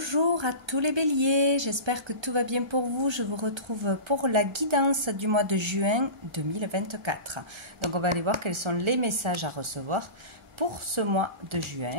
Bonjour à tous les béliers, j'espère que tout va bien pour vous. Je vous retrouve pour la guidance du mois de juin 2024. Donc on va aller voir quels sont les messages à recevoir pour ce mois de juin.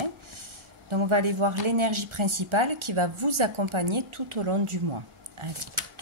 Donc on va aller voir l'énergie principale qui va vous accompagner tout au long du mois. Allez,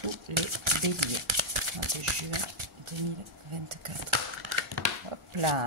pour tous les béliers, mois de juin 2024. Hop là.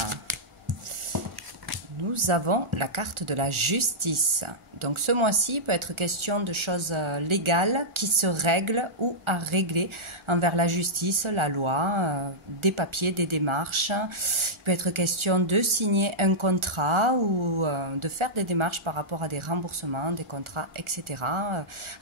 Nous avons la carte de la justice. Donc ce mois-ci, il peut être question de choses légales qui se règlent ou à régler envers la justice, la loi, des papiers, des démarches. Il peut être question de signer un contrat ou de faire des démarches par rapport à des remboursements, des contrats, etc.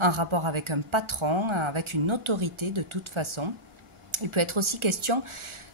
En rapport avec un patron, avec une autorité de toute façon. Il peut être aussi question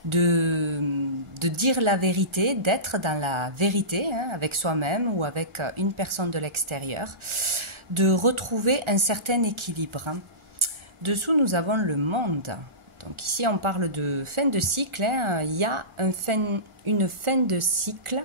de dire la vérité, d'être dans la vérité avec soi-même ou avec une personne de l'extérieur, de retrouver un certain équilibre. Dessous, nous avons le monde. Donc ici, on parle de fin de cycle. Il y a une fin de cycle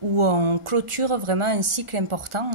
où on clôture vraiment un cycle important.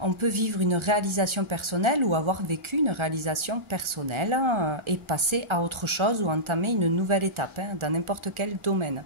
On peut vivre une réalisation personnelle ou avoir vécu une réalisation personnelle et passer à autre chose ou entamer une nouvelle étape dans n'importe quel domaine.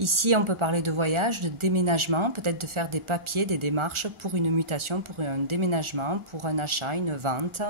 Ici, on peut parler de voyage, de déménagement, peut-être de faire des papiers, des démarches pour une mutation, pour un déménagement, pour un achat, une vente,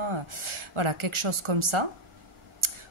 voilà, quelque chose comme ça.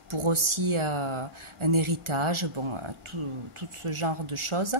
Pour aussi un héritage, bon, tout ce genre de choses.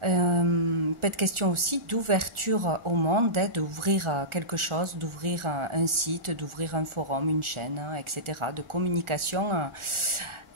Peut-être question aussi d'ouverture au monde, d'ouvrir quelque chose, d'ouvrir un site, d'ouvrir un forum, une chaîne, etc. De communication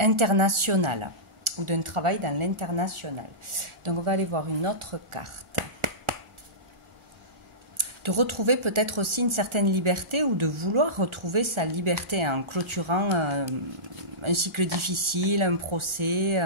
internationale ou d'un travail dans l'international. Donc on va aller voir une autre carte. De retrouver peut-être aussi une certaine liberté ou de vouloir retrouver sa liberté en clôturant un cycle difficile, un procès,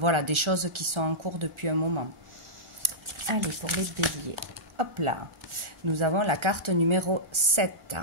voilà, des choses qui sont en cours depuis un moment. Allez, pour les béliers, hop là, nous avons la carte numéro 7.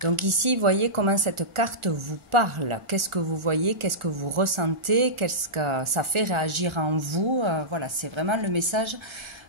Donc ici, voyez comment cette carte vous parle. Qu'est-ce que vous voyez, qu'est-ce que vous ressentez, qu'est-ce que ça fait réagir en vous. Voilà, c'est vraiment le message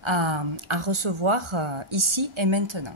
à recevoir ici et maintenant.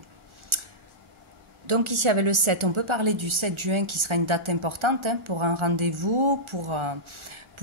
Donc ici avec le 7, on peut parler du 7 juin qui sera une date importante pour un rendez-vous, pour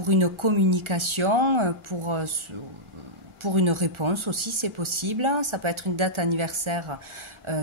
une communication, pour une réponse aussi, c'est possible. Ça peut être une date anniversaire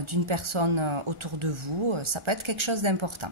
d'une personne autour de vous, ça peut être quelque chose d'important.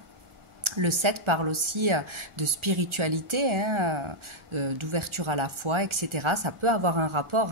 Le 7 parle aussi de spiritualité, d'ouverture à la foi, etc. Ça peut avoir un rapport,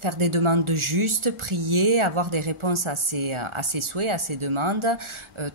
faire des demandes justes, prier, avoir des réponses à ses souhaits, à ses demandes,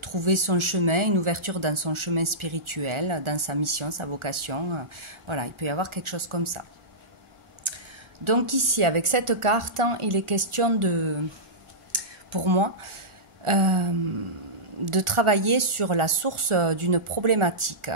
trouver son chemin, une ouverture dans son chemin spirituel, dans sa mission, sa vocation. Voilà, il peut y avoir quelque chose comme ça. Donc ici, avec cette carte, il est question pour moi, de travailler sur la source d'une problématique,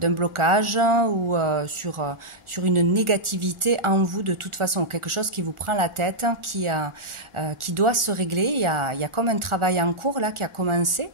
d'un blocage ou sur une négativité en vous de toute façon, quelque chose qui vous prend la tête, qui doit se régler. Il y a comme un travail en cours là qui a commencé.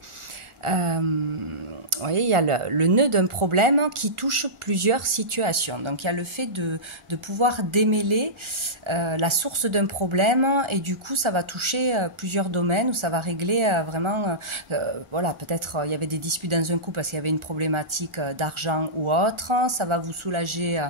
Vous voyez, il y a le nœud d'un problème qui touche plusieurs situations. Donc, il y a le fait de pouvoir démêler la source d'un problème et du coup, ça va toucher plusieurs domaines où ça va régler vraiment, voilà, peut-être il y avait des disputes dans un couple parce qu'il y avait une problématique d'argent ou autre. Ça va vous soulager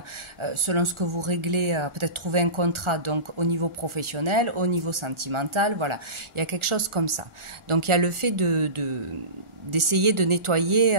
selon ce que vous réglez, peut-être trouver un contrat donc au niveau professionnel, au niveau sentimental, voilà. Il y a quelque chose comme ça. Donc, il y a le fait d'essayer de nettoyer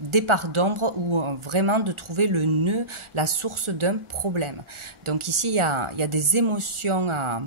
des parts d'ombre ou vraiment de trouver le nœud, la source d'un problème. Donc ici, il y a des émotions à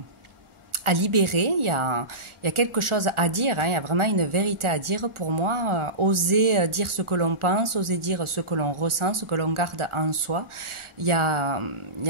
libérer, il y a quelque chose à dire, il y a vraiment une vérité à dire pour moi, oser dire ce que l'on pense, oser dire ce que l'on ressent, ce que l'on garde en soi. Il y a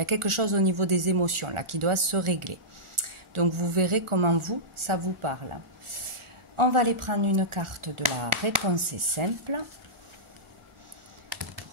quelque chose au niveau des émotions là qui doit se régler. Donc vous verrez comment ça vous parle. On va aller prendre une carte de la réponse est simple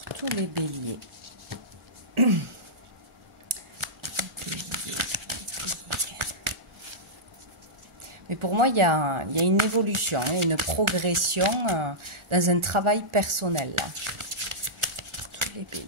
pour tous les béliers. Mais pour moi, il y a une évolution, une progression dans un travail personnel. Là. Tous les béliers.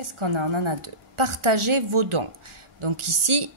Qu'est-ce qu'on a? On en a deux. Partagez vos dons. Donc ici,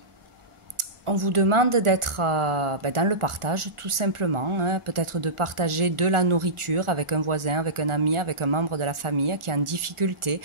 on vous demande d'être dans le partage, tout simplement. Hein. Peut-être de partager de la nourriture avec un voisin, avec un ami, avec un membre de la famille qui est en difficulté.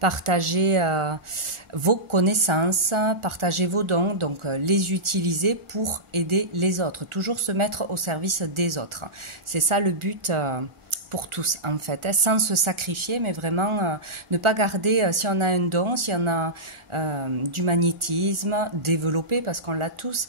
Partager vos connaissances, partager vos dons, donc les utiliser pour aider les autres. Toujours se mettre au service des autres. C'est ça le but pour tous en fait, hein, sans se sacrifier, mais vraiment ne pas garder, si on a un don, si on a du magnétisme développé, parce qu'on l'a tous,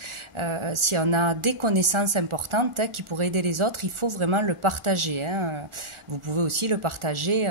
si on a des connaissances importantes qui pourraient aider les autres, il faut vraiment le partager. Hein. Vous pouvez aussi le partager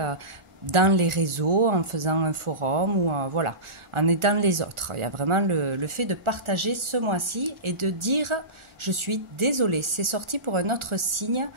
dans les réseaux, en faisant un forum, ou voilà, en aidant les autres. Il y a vraiment le fait de partager ce mois-ci et de dire « je suis désolée ». C'est sorti pour un autre signe.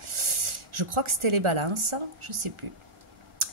Je crois que c'était les balances, je ne sais plus.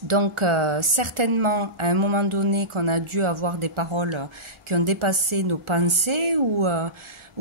Donc, certainement, à un moment donné, qu'on a dû avoir des paroles qui ont dépassé nos pensées ou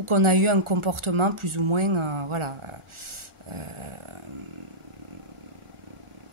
qu'on a eu un comportement plus ou moins, voilà,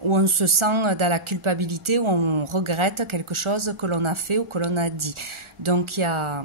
où on se sent dans la culpabilité, où on regrette quelque chose que l'on a fait ou que l'on a dit. Donc, il y a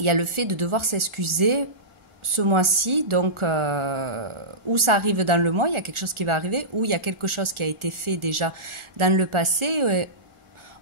le fait de devoir s'excuser ce mois-ci, donc où ça arrive dans le mois, il y a quelque chose qui va arriver, ou il y a quelque chose qui a été fait déjà dans le passé,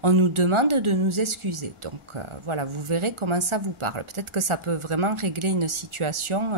on nous demande de nous excuser. Donc voilà, vous verrez comment ça vous parle. Peut-être que ça peut vraiment régler une situation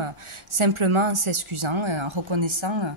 simplement en s'excusant, en reconnaissant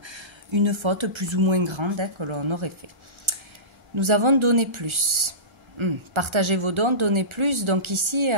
une faute plus ou moins grande que l'on aurait fait. Nous avons donné plus. Partagez vos dons, donnez plus. Donc ici...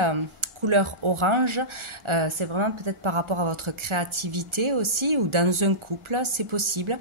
couleur orange, c'est vraiment peut-être par rapport à votre créativité aussi, ou dans un couple, c'est possible.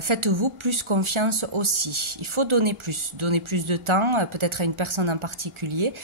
Faites-vous plus confiance aussi. Il faut donner plus de temps, peut-être à une personne en particulier,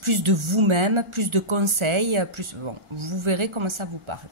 plus de vous-même, plus de conseils, plus. Bon, vous verrez comment ça vous parle.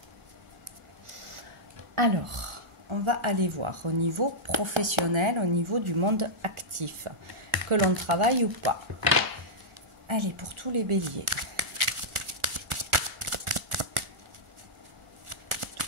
Alors, on va aller voir au niveau professionnel, au niveau du monde actif, que l'on travaille ou pas. Allez, pour tous les béliers.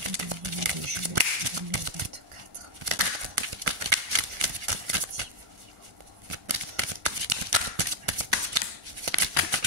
Tous les béliers de juillet 2024.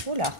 Voilà.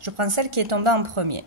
Je prends celle qui est tombée en premier.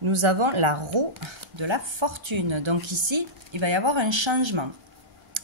Nous avons la roue de la fortune. Donc ici, il va y avoir un changement.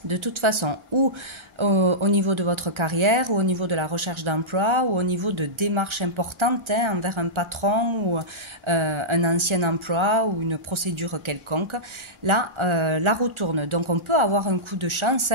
De toute façon, ou au niveau de votre carrière, ou au niveau de la recherche d'emploi, ou au niveau de démarches importantes envers un patron, ou un ancien emploi, ou une procédure quelconque, là, la roue tourne. Donc on peut avoir un coup de chance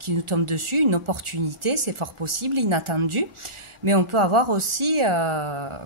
qui nous tombe dessus, une opportunité, c'est fort possible, inattendu. Mais on peut avoir aussi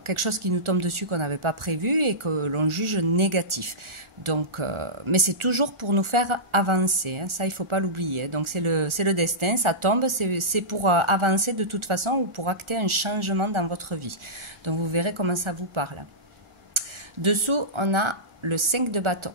quelque chose qui nous tombe dessus qu'on n'avait pas prévu et que l'on juge négatif. Donc, mais c'est toujours pour nous faire avancer, hein, ça il ne faut pas l'oublier. Donc c'est le destin, ça tombe, c'est pour avancer de toute façon ou pour acter un changement dans votre vie. Donc vous verrez comment ça vous parle. Dessous, on a le 5 de bâton.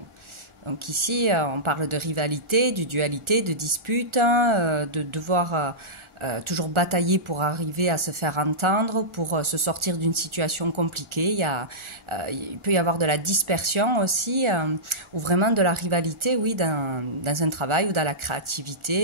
Donc ici, on parle de rivalité, de dualité, de dispute, de devoir... toujours batailler pour arriver à se faire entendre, pour se sortir d'une situation compliquée. Il peut y avoir de la dispersion aussi, ou vraiment de la rivalité, oui, dans un travail ou dans la créativité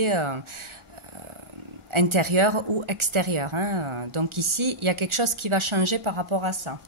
intérieure ou extérieure. Hein. Donc ici, il y a quelque chose qui va changer par rapport à ça,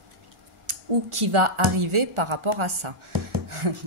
ou qui va arriver par rapport à ça,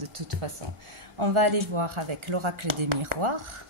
de toute façon. On va aller voir avec l'oracle des miroirs.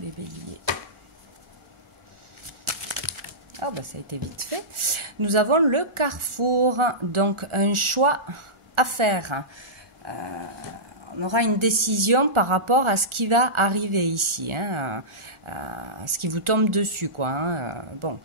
Les béliers. Oh, ben ça a été vite fait. Nous avons le carrefour, donc un choix à faire. On aura une décision par rapport à ce qui va arriver ici, hein, à ce qui vous tombe dessus, quoi. Hein. Bon,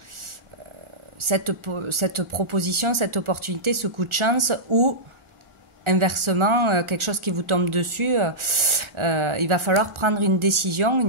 cette proposition, cette opportunité, ce coup de chance ou inversement, quelque chose qui vous tombe dessus, il va falloir prendre une décision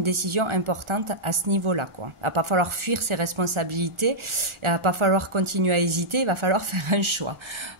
importante à ce niveau-là, quoi. Il va pas falloir fuir ses responsabilités, il va pas falloir continuer à hésiter, il va falloir faire un choix.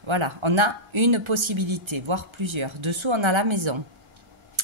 Voilà, on a une possibilité, voire plusieurs. Dessous, on a la maison.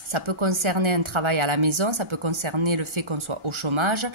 Ça peut concerner un travail à la maison, ça peut concerner le fait qu'on soit au chômage,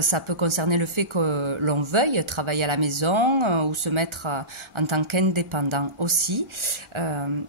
ça peut concerner le fait que l'on veuille travailler à la maison ou se mettre en tant qu'indépendant aussi.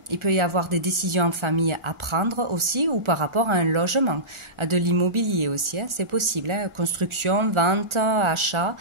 Il peut y avoir des décisions en famille à prendre aussi ou par rapport à un logement, à de l'immobilier aussi, hein, c'est possible. Hein, construction, vente, achat,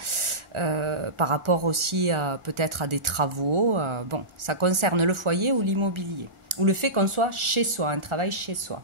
par rapport aussi peut-être à des travaux. Bon, ça concerne le foyer ou l'immobilier. Ou le fait qu'on soit chez soi, un travail chez soi.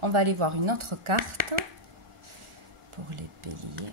On va aller voir une autre carte pour les béliers.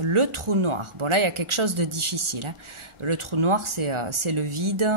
Le trou noir. Bon là, il y a quelque chose de difficile. Hein. Le trou noir, c'est le vide,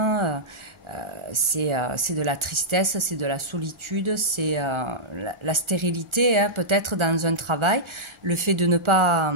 c'est de la tristesse, c'est de la solitude, c'est la stérilité, hein, peut-être dans un travail. Le fait de ne pas...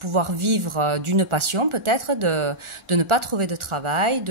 pouvoir vivre d'une passion peut-être, de ne pas trouver de travail,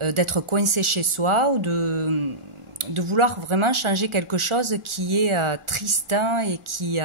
d'être coincé chez soi ou de vouloir vraiment changer quelque chose qui est triste et qui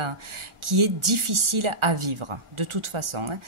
est difficile à vivre de toute façon. Hein.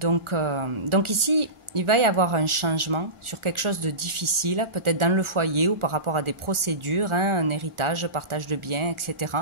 Donc ici, il va y avoir un changement sur quelque chose de difficile, peut-être dans le foyer ou par rapport à des procédures, hein, un héritage, partage de biens, etc.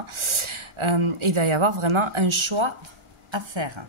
Il va y avoir vraiment un choix à faire.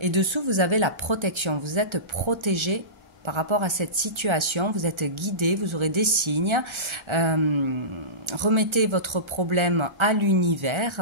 Et dessous, vous avez la protection. Vous êtes protégé par rapport à cette situation. Vous êtes guidé, vous aurez des signes. Remettez votre problème à l'univers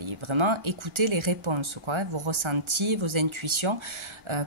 et vraiment écoutez les réponses, quoi, vos ressentis, vos intuitions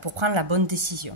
pour prendre la bonne décision.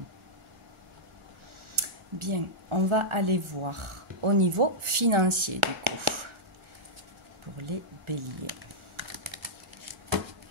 Bien, on va aller voir au niveau financier du coup, pour les béliers.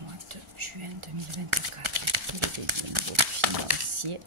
Mois de juin 2024. Financier.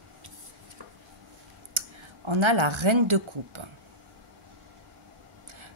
On a la reine de coupe.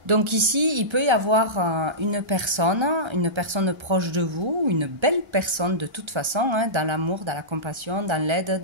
Donc ici, il peut y avoir une personne proche de vous, une belle personne de toute façon, hein, dans l'amour, dans la compassion, dans l'aide,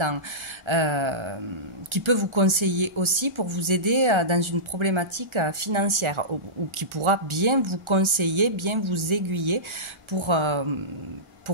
qui peut vous conseiller aussi pour vous aider dans une problématique financière ou qui pourra bien vous conseiller, bien vous aiguiller pour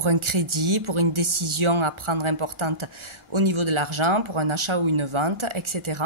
un crédit, pour une décision à prendre importante au niveau de l'argent, pour un achat ou une vente, etc.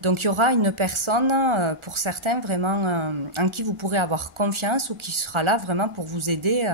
Donc il y aura une personne, pour certains, vraiment en qui vous pourrez avoir confiance ou qui sera là vraiment pour vous aider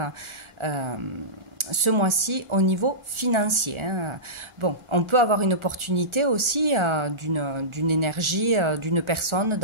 ce mois-ci au niveau financier. Hein. Bon, on peut avoir une opportunité aussi d'une énergie, d'une personne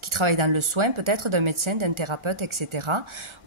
qui travaille dans le soin, peut-être d'un médecin, d'un thérapeute, etc.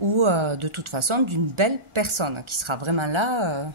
Ou de toute façon d'une belle personne qui sera vraiment là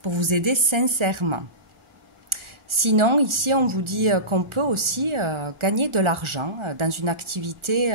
pour vous aider sincèrement. Sinon, ici, on vous dit qu'on peut aussi gagner de l'argent dans une activité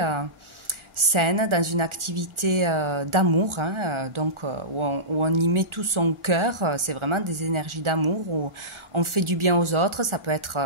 saine, dans une activité d'amour, hein, donc où on y met tout son cœur. C'est vraiment des énergies d'amour où on fait du bien aux autres. Ça peut être,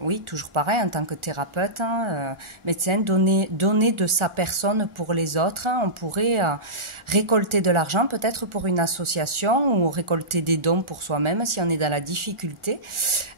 oui, toujours pareil en tant que thérapeute, hein, médecin, donner de sa personne pour les autres. Hein. On pourrait récolter de l'argent peut-être pour une association ou récolter des dons pour soi-même si on est dans la difficulté,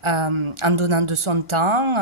en donnant de son temps,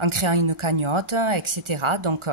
en créant une cagnotte, etc. Donc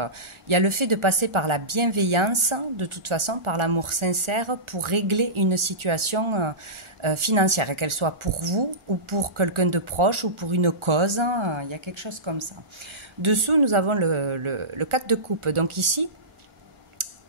il y a le fait de passer par la bienveillance, de toute façon, par l'amour sincère pour régler une situation financière, qu'elle soit pour vous ou pour quelqu'un de proche ou pour une cause. Il y a quelque chose comme ça. Dessous, nous avons le 4 de coupe. Donc ici,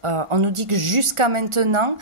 on nous dit que jusqu'à maintenant,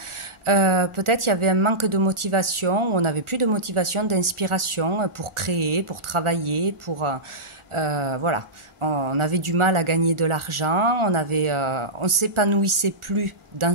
peut-être il y avait un manque de motivation, on n'avait plus de motivation, d'inspiration pour créer, pour travailler, pour... voilà, on avait du mal à gagner de l'argent, on s'épanouissait plus dans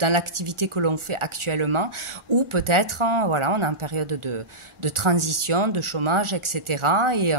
l'activité que l'on fait actuellement, ou peut-être, voilà, on est en période de transition, de chômage, etc. Et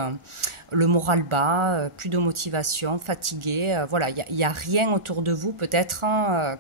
le moral bas, plus de motivation, fatigué, voilà, il n'y a rien autour de vous peut-être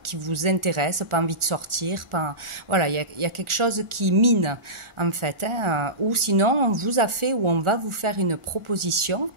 qui vous intéresse, pas envie de sortir, voilà, il y a quelque chose qui mine en fait, hein, ou sinon on vous a fait ou on va vous faire une proposition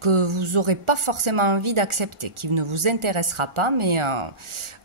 que vous n'aurez pas forcément envie d'accepter, qui ne vous intéressera pas, mais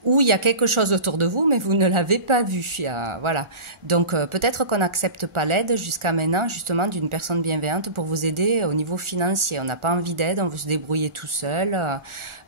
où il y a quelque chose autour de vous, mais vous ne l'avez pas vu. Voilà. Donc peut-être qu'on n'accepte pas l'aide jusqu'à maintenant, justement, d'une personne bienveillante pour vous aider au niveau financier. On n'a pas envie d'aide, on veut se débrouiller tout seul,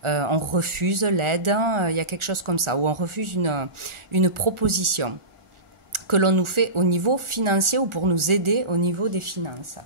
on refuse l'aide, il y a quelque chose comme ça, ou on refuse une proposition que l'on nous fait au niveau financier ou pour nous aider au niveau des finances.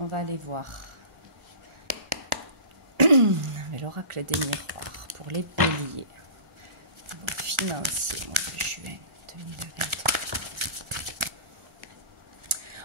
On va aller voir L'oracle des miroirs pour les béliers. Financier, mois de juin 2023.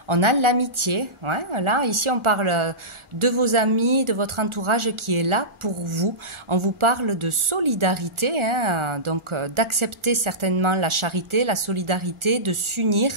On a l'amitié, ouais, là, ici on parle de vos amis, de votre entourage qui est là pour vous. On vous parle de solidarité, hein, donc d'accepter certainement la charité, la solidarité, de s'unir.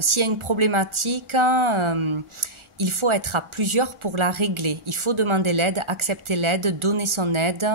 S'il y a une problématique, il faut être à plusieurs pour la régler. Il faut demander l'aide, accepter l'aide, donner son aide.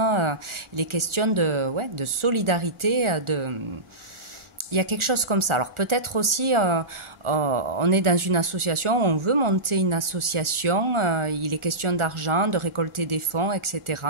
Il est question de, ouais, de solidarité, il y a quelque chose comme ça. Alors peut-être aussi, on est dans une association, on veut monter une association, il est question d'argent, de récolter des fonds, etc.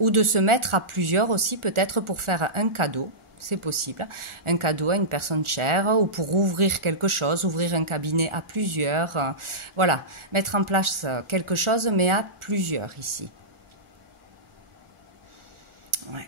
Ou de se mettre à plusieurs aussi, peut-être pour faire un cadeau. C'est possible, un cadeau à une personne chère ou pour ouvrir quelque chose, ouvrir un cabinet à plusieurs. Voilà, mettre en place quelque chose, mais à plusieurs ici. Ouais.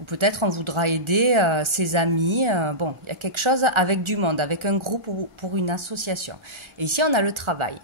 Ou peut-être on voudra aider ses amis. Bon, il y a quelque chose avec du monde, avec un groupe ou pour une association. Et ici, on a le travail.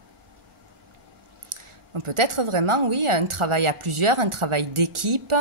Peut-être vraiment, oui, un travail à plusieurs, un travail d'équipe,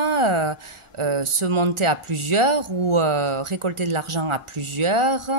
se monter à plusieurs ou récolter de l'argent à plusieurs.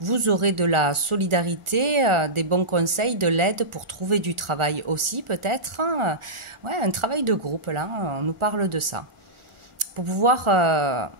Vous aurez de la solidarité, des bons conseils, de l'aide pour trouver du travail aussi, peut-être. Ouais, un travail de groupe, là, on nous parle de ça. Pour pouvoir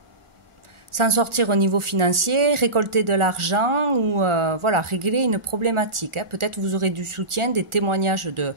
s'en sortir au niveau financier, récolter de l'argent ou voilà, régler une problématique. Hein. Peut-être vous aurez du soutien, des témoignages de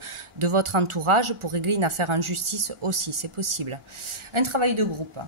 votre entourage pour régler une affaire en justice aussi, c'est possible. Un travail de groupe.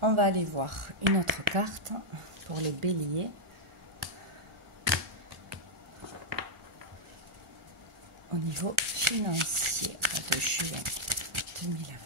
On va aller voir une autre carte pour les béliers. Au niveau financier, de juin 2024.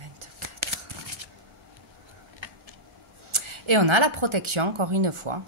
Et on a la protection, encore une fois.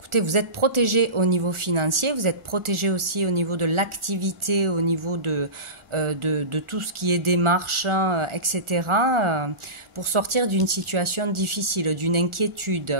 Écoutez, vous êtes protégé au niveau financier, vous êtes protégé aussi au niveau de l'activité, au niveau de tout ce qui est démarche, etc. Pour sortir d'une situation difficile, d'une inquiétude,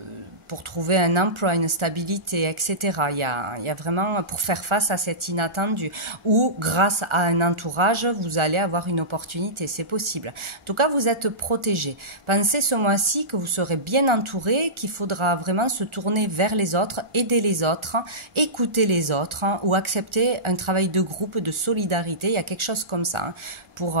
pour trouver un emploi, une stabilité, etc. Il y a vraiment, pour faire face à cet inattendu, ou grâce à un entourage, vous allez avoir une opportunité, c'est possible. En tout cas, vous êtes protégé. Pensez ce mois-ci que vous serez bien entouré, qu'il faudra vraiment se tourner vers les autres, aider les autres, écouter les autres, hein, ou accepter un travail de groupe, de solidarité. Il y a quelque chose comme ça, hein, pour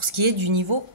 ce qui est du niveau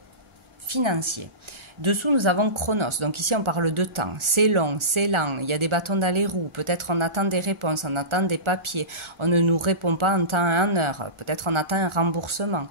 financier. Dessous, nous avons Chronos. Donc ici, on parle de temps. C'est long, c'est lent. Il y a des bâtons dans les roues. Peut-être on attend des réponses, on attend des papiers. On ne nous répond pas en temps et en heure. Peut-être on attend un remboursement.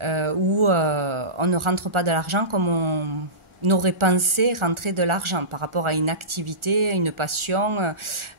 Ou on ne rentre pas de l'argent comme on aurait pensé rentrer de l'argent par rapport à une activité, une passion,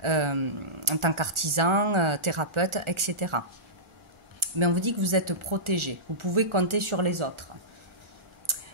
en tant qu'artisan, thérapeute, etc. Mais on vous dit que vous êtes protégé. Vous pouvez compter sur les autres.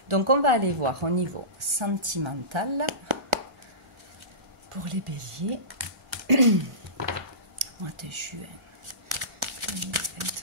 Donc, on va aller voir au niveau sentimental pour les béliers. Mois de juin 2024.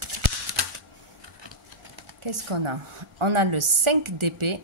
Qu'est-ce qu'on a? On a le 5 d'épée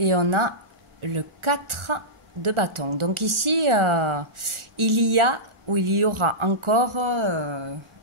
et on a le 4 de bâton. Donc ici, il y aura encore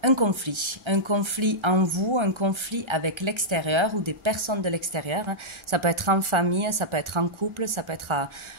un conflit en vous, un conflit avec l'extérieur ou des personnes de l'extérieur. Hein. Ça peut être en famille, ça peut être en couple, ça peut être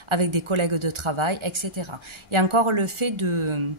avec des collègues de travail, etc. Et encore le fait de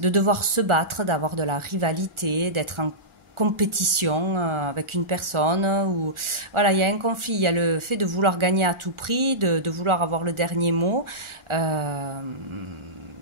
devoir se battre, d'avoir de la rivalité, d'être en compétition avec une personne. Ou voilà, il y a un conflit, il y a le fait de vouloir gagner à tout prix, de vouloir avoir le dernier mot.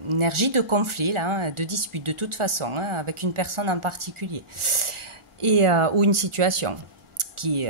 Énergie de conflit, là, hein, de dispute de toute façon, hein, avec une personne en particulier, et ou une situation qui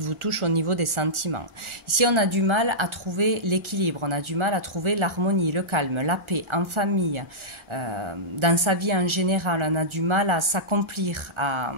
vous touche au niveau des sentiments. Ici, on a du mal à trouver l'équilibre, on a du mal à trouver l'harmonie, le calme, la paix en famille, dans sa vie en général, on a du mal à s'accomplir, à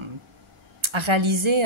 réaliser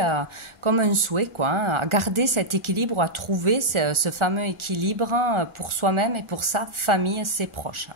comme un souhait, quoi, hein, à garder cet équilibre, à trouver ce fameux équilibre pour soi-même et pour sa famille, ses proches.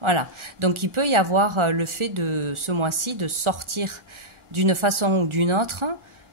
Voilà. Donc, il peut y avoir le fait de ce mois-ci de sortir d'une façon ou d'une autre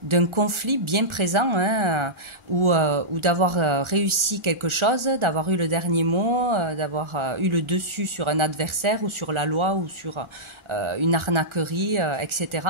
d'un conflit bien présent, hein, ou d'avoir réussi quelque chose, d'avoir eu le dernier mot, d'avoir eu le dessus sur un adversaire ou sur la loi ou sur une arnaquerie, etc.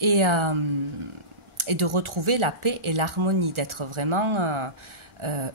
Et de retrouver la paix et l'harmonie, d'être vraiment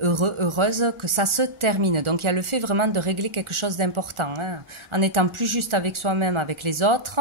heureuse que ça se termine. Donc il y a le fait vraiment de régler quelque chose d'important, hein. En étant plus juste avec soi-même, avec les autres,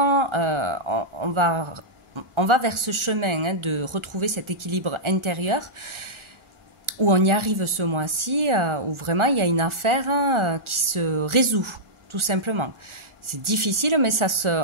on va vers ce chemin, hein, de retrouver cet équilibre intérieur, où on y arrive ce mois-ci, où vraiment il y a une affaire qui se résout, tout simplement. C'est difficile, mais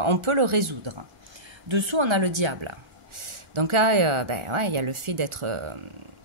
on peut le résoudre. Dessous, on a le diable. Donc là, il y a le fait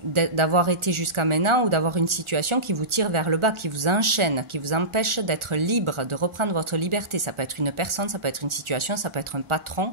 d'avoir été jusqu'à maintenant, ou d'avoir une situation qui vous tire vers le bas, qui vous enchaîne, qui vous empêche d'être libre, de reprendre votre liberté. Ça peut être une personne, ça peut être une situation, ça peut être un patron,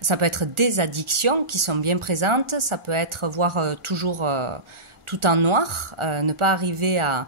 ça peut être des addictions qui sont bien présentes, ça peut être voir toujours tout en noir, ne pas arriver à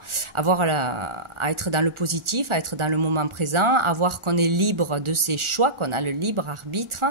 être dans le positif, à être dans le moment présent, à voir qu'on est libre de ses choix, qu'on a le libre arbitre.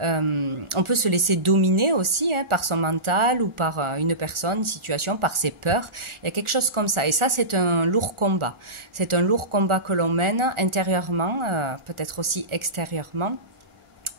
On peut se laisser dominer aussi, hein, par son mental ou par une personne, une situation, par ses peurs. Il y a quelque chose comme ça. Et ça, c'est un lourd combat. C'est un lourd combat que l'on mène intérieurement, peut-être aussi extérieurement.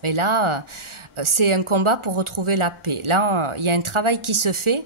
Mais là, c'est un combat pour retrouver la paix. Là, il y a un travail qui se fait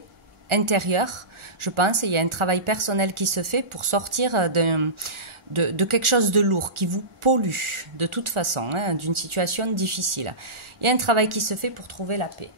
intérieur, je pense, et il y a un travail personnel qui se fait pour sortir de quelque chose de lourd qui vous pollue de toute façon, hein, d'une situation difficile. Il y a un travail qui se fait pour trouver la paix.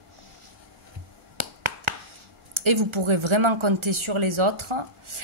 Et vous pourrez vraiment compter sur les autres.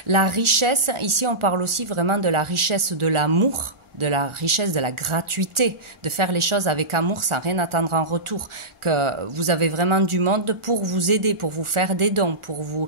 La richesse, ici on parle aussi vraiment de la richesse de l'amour, de la richesse de la gratuité, de faire les choses avec amour sans rien attendre en retour, que vous avez vraiment du monde pour vous aider, pour vous faire des dons, pour vous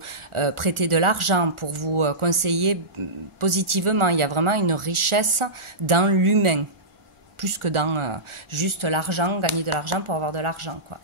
prêter de l'argent, pour vous conseiller positivement. Il y a vraiment une richesse dans l'humain, plus que dans juste l'argent, gagner de l'argent pour avoir de l'argent, quoi.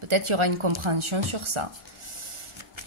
Peut-être qu'il y aura une compréhension sur ça.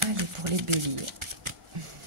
Allez, pour les béliers,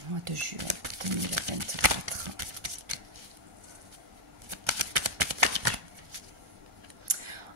mois de juin 2024.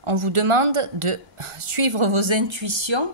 On vous demande de suivre vos intuitions,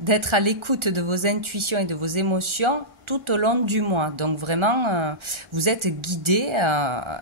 d'être à l'écoute de vos intuitions et de vos émotions tout au long du mois. Donc vraiment, vous êtes guidé,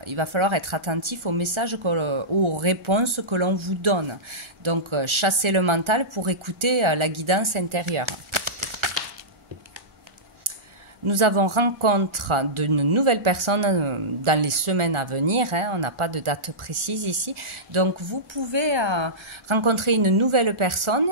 il va falloir être attentif aux messages, aux réponses que l'on vous donne. Donc chassez le mental pour écouter la guidance intérieure. Nous avons rencontre d'une nouvelle personne dans les semaines à venir, hein, on n'a pas de date précise ici. Donc vous pouvez rencontrer une nouvelle personne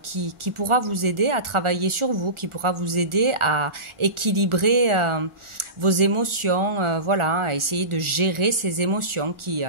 qui pourra vous aider à travailler sur vous, qui pourra vous aider à équilibrer vos émotions, voilà, à essayer de gérer ces émotions qui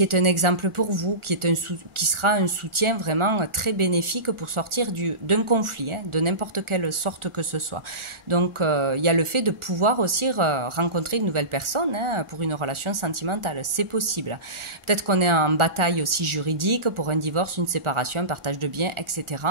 est un exemple pour vous, qui sera un soutien vraiment très bénéfique pour sortir d'un conflit, hein, de n'importe quelle sorte que ce soit. Donc il y a le fait de pouvoir aussi rencontrer une nouvelle personne, hein, pour une relation sentimentale, c'est possible. Peut-être qu'on est en bataille aussi juridique pour un divorce, une séparation, un partage de biens, etc.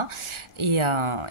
Et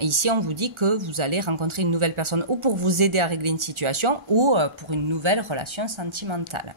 ici on vous dit que vous allez rencontrer une nouvelle personne ou pour vous aider à régler une situation ou pour une nouvelle relation sentimentale.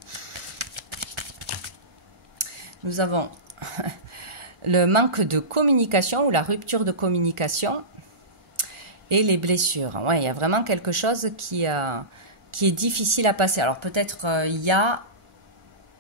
Nous avons le manque de communication ou la rupture de communication et les blessures. Ouais, il y a vraiment quelque chose qui est difficile à passer. Alors peut-être il y a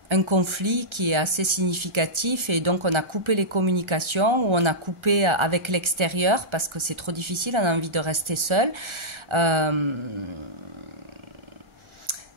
un conflit qui est assez significatif et donc on a coupé les communications ou on a coupé avec l'extérieur parce que c'est trop difficile, on a envie de rester seul.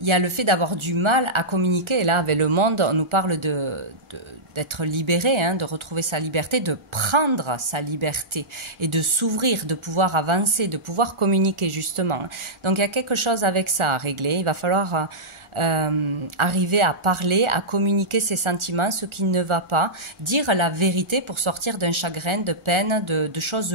Il y a le fait d'avoir du mal à communiquer. Et là, avec le monde, on nous parle d'être libéré, hein, de retrouver sa liberté, de prendre sa liberté et de s'ouvrir, de pouvoir avancer, de pouvoir communiquer justement. Donc il y a quelque chose avec ça à régler. Il va falloir arriver à parler, à communiquer ses sentiments, ce qui ne va pas, dire la vérité pour sortir d'un chagrin, de peine, de choses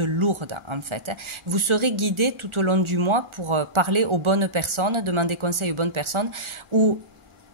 lourdes en fait. Vous serez guidé tout au long du mois pour parler aux bonnes personnes, demander conseil aux bonnes personnes ou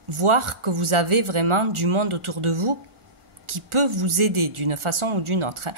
voir que vous avez vraiment du monde autour de vous qui peut vous aider d'une façon ou d'une autre.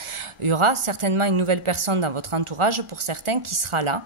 Il y aura certainement une nouvelle personne dans votre entourage, pour certains, qui sera là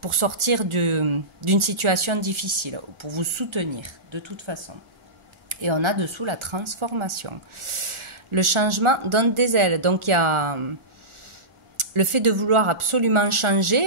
pour sortir d'une situation difficile, pour vous soutenir de toute façon. Et on a dessous la transformation. Le changement donne des ailes. Donc, il y a le fait de vouloir absolument changer,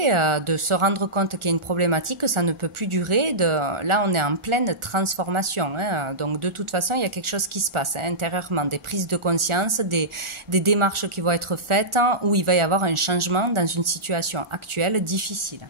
de se rendre compte qu'il y a une problématique, ça ne peut plus durer. Là, on est en pleine transformation. Hein. Donc, de toute façon, il y a quelque chose qui se passe hein, intérieurement, des prises de conscience, des démarches qui vont être faites, hein, où il va y avoir un changement dans une situation actuelle difficile.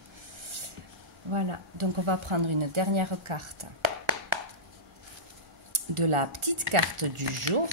Voilà, donc on va prendre une dernière carte de la petite carte du jour.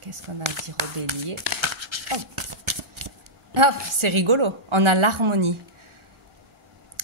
Qu'est-ce qu'on a dit au bélier? Oh. Ah, c'est rigolo, on a l'harmonie.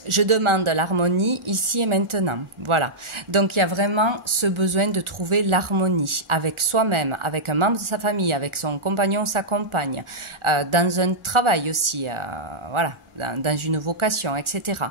Je demande l'harmonie ici et maintenant. Voilà. Donc, il y a vraiment ce besoin de trouver l'harmonie avec soi-même, avec un membre de sa famille, avec son compagnon, sa compagne, dans un travail aussi, voilà, dans une vocation, etc.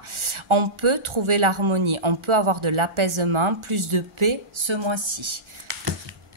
On peut trouver l'harmonie, on peut avoir de l'apaisement, plus de paix ce mois-ci.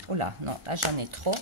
Oula, non, là j'en ai trop.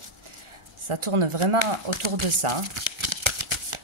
Ça tourne vraiment autour de ça.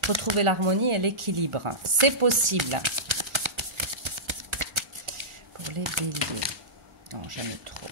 Retrouver l'harmonie et l'équilibre. C'est possible. Pour les béliers. Non, j'en ai trop.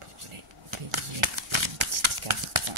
Pour les béliers, une petite carte.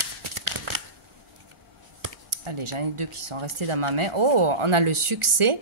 Allez, j'en ai deux qui sont restés dans ma main. Oh, on a le succès.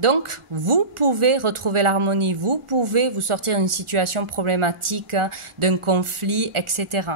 Donc, vous pouvez retrouver l'harmonie, vous pouvez vous sortir d'une situation problématique, d'un conflit, etc.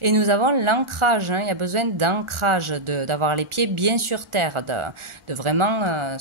Et nous avons l'ancrage, hein, il y a besoin d'ancrage, d'avoir les pieds bien sur terre, de vraiment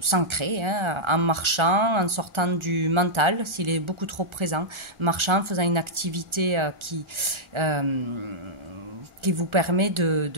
s'ancrer, hein, en marchant, en sortant du mental, s'il est beaucoup trop présent, marchant, faisant une activité qui vous permet de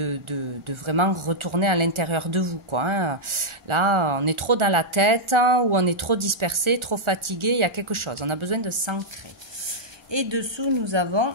vraiment retourner à l'intérieur de vous, quoi, hein. Là, on est trop dans la tête, hein, ou on est trop dispersé, trop fatigué, il y a quelque chose. On a besoin de s'ancrer. Et dessous, nous avons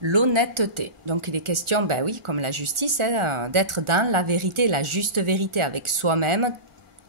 l'honnêteté. Donc, il est question, ben oui, comme la justice, hein, d'être dans la vérité, la juste vérité avec soi-même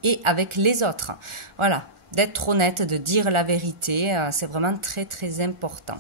et avec les autres. Voilà, d'être honnête, de dire la vérité, c'est vraiment très, très important.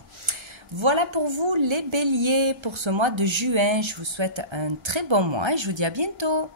Voilà pour vous les béliers pour ce mois de juin. Je vous souhaite un très bon mois et je vous dis à bientôt.